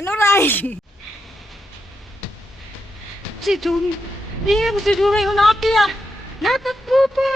Ano ray? Si Jumi. Iya, si Jumi yung nakapia. Natakbo pa.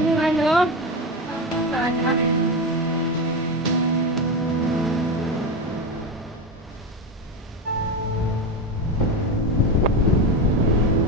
Yung ano? Sana.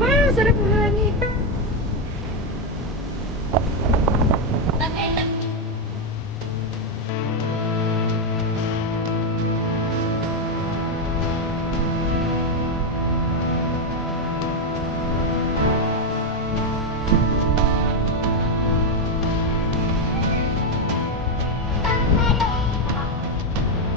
Wow, sarap ng hangin.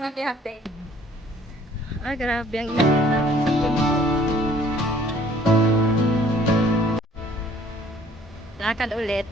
Hati-hati. Ay, grabe ang init namin sa puno. Lakad ulit.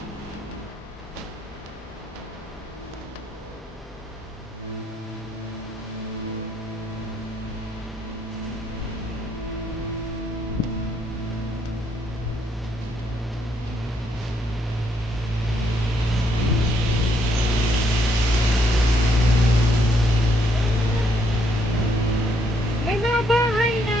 May mga bahay na.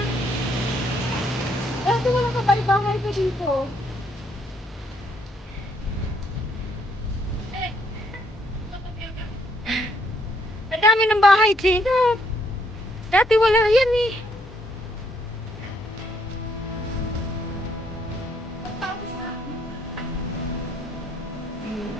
Dati wala ka bahay pa dito. Ang dami ng bahay dito. Dati wala yan eh.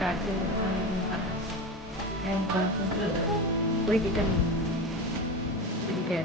Kasi ang kaso pwede kami. Pwede.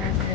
Kasi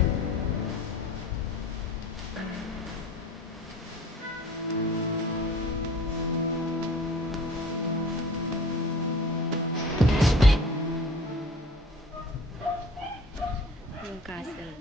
yung castle.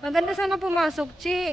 Maganda sana pumasok, Chi.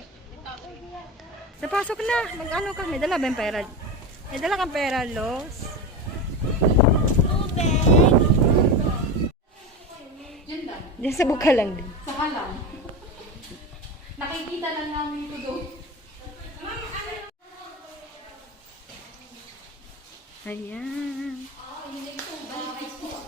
Napasok na. Mag-ano ka? May dala ba yung pera? May dala kang pera, Los? Diyan sa buka lang din. Sa halang. Nakikita lang namin ito doon. Ayan.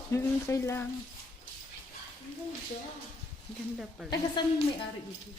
Okay lang. Ganda pala. Taga saan yung may-ari ito?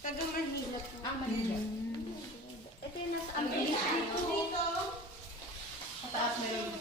Taga Manila po. Ah, Manila. Ito yung nasa Amerika. Dito. Mataas meron.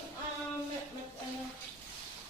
Ano,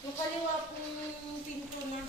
yung kaliwa pong pinto na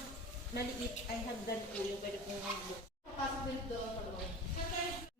maliit ay hagdan po yung pwede pong hagdan. Pasok ulit doon sa loob.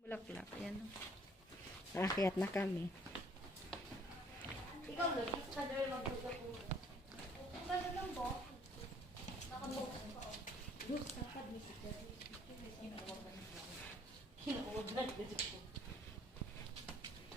Bulaklak. Ayan. Naakyat na kami. Ikaw lang, sa kadal magbuka po. Ang ganda lang ba? Nakabukas pa. Look, sakad ni si Jerry. Kinakuwag na dito.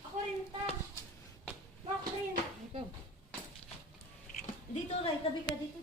Ako rin ta. Ako rin. Dito, Ray. Tabi ka dito.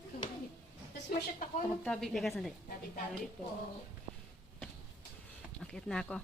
Tapos masyat ako. Magtabi Hindi ka. ka sandali. Tabi po. Akyat na ako.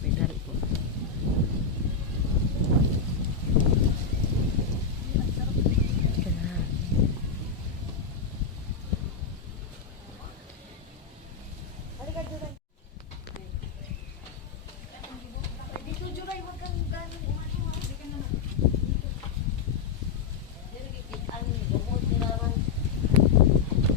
May dali po.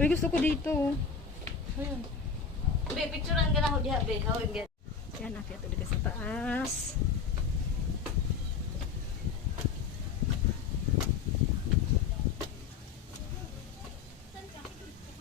Uy, gusto ko dito. Ayun. Be, picturean ka na ho diha, be. How and get. Yan, akyat ulit ka sa taas.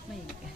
My God.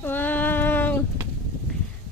Wow!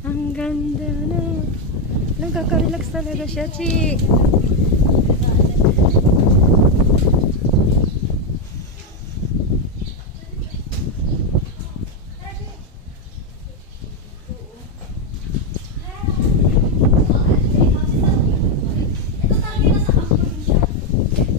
Ang ganda na. Nagkaka-relax talaga siya, Chi.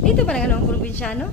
Dito ba na ang probinsyano?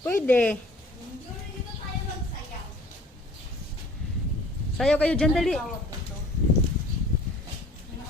Pwede. Sayaw kayo dyan, dali. Welcome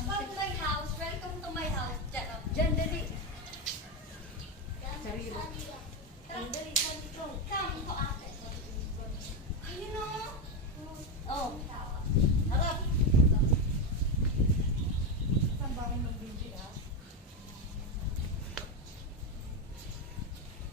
to my house. Welcome to my house. Dyan, dali. Come to ate. Ayun o. Oh. Harap.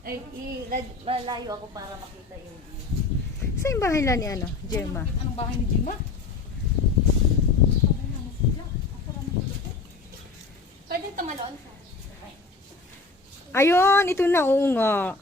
Ay, malayo ako para makita yung view. Sa yung bahay lang ni ano, Gemma? Anong bahay ni Jima? Pwede tumalon sa. Ayun, ito na, oo nga.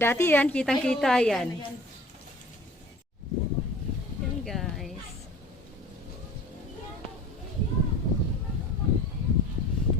Dati yan, kitang-kita yan. Yan guys.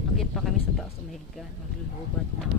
Akit pa kami sa taas. Oh my God, maglulubat na ako.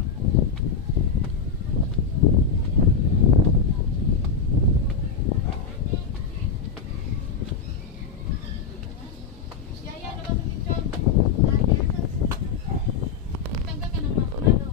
Tanggal ka ng mapuna.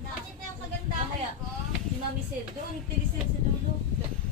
Nakita yung kagandahan Mamaya, ko. si Mami Sel, doon, tilisel sa dulo.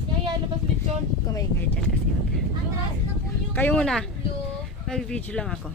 Yaya, labas lechon. Kumaingay dyan kasi. Ang taas na po yung Kayo muna. blue. Mag-video lang ako.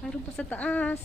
Mayroon pa sa taas.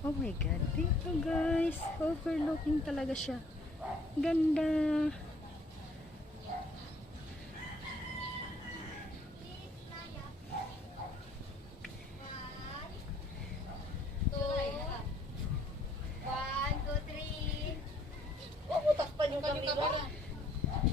Oh my God. Dito guys. Overlooking talaga siya. Ganda. One, two, three. Huwag mo takpan yung Kanyo ka camera. ba?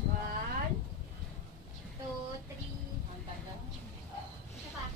One, two, three. Isa pa.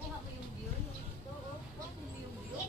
Kuha mo yung view. Ito, oh. Kuha mo yung view.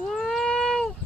Wow!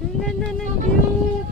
Ang ganda ng view.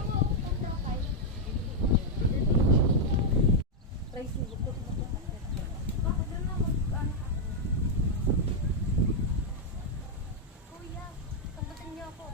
Kuya, tambatin niyo ako.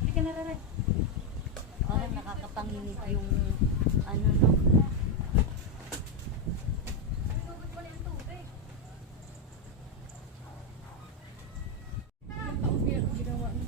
Hindi ka nararay. Parang nakakapanginig yung ano no. Tubig mo na yung tubig. Ang taong ginawa niya.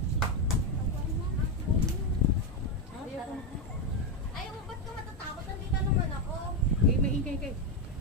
Ayaw mo, ba't ka matatakot? Nandito naman ako. May ingay kay.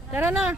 Tara na.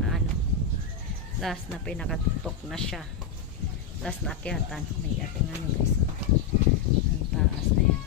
Ano? Last na pinakatutok na siya. Last na akyatan. May ating ano guys. Ang taas na yan.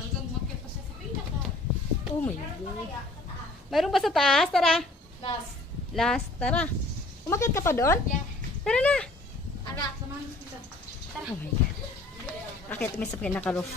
Talagang makit pa siya sa pinaka. Oh my God. Mayroon ba sa taas? Tara. Last. Last. Tara. Umakyat ka pa doon? Yeah. Tara na. Ara. Samahan kita. Oh my God. Akyat kami sa pinaka-roof.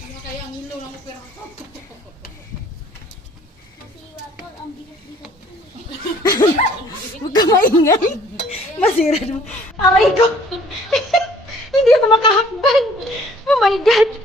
Hindi kaya ang hilo ng opera ko. Masiwa po. Ang bigat-bigat. Huwag ka maingay. Masira naman. Aray ko. Hindi ako makahakban. Oh my God.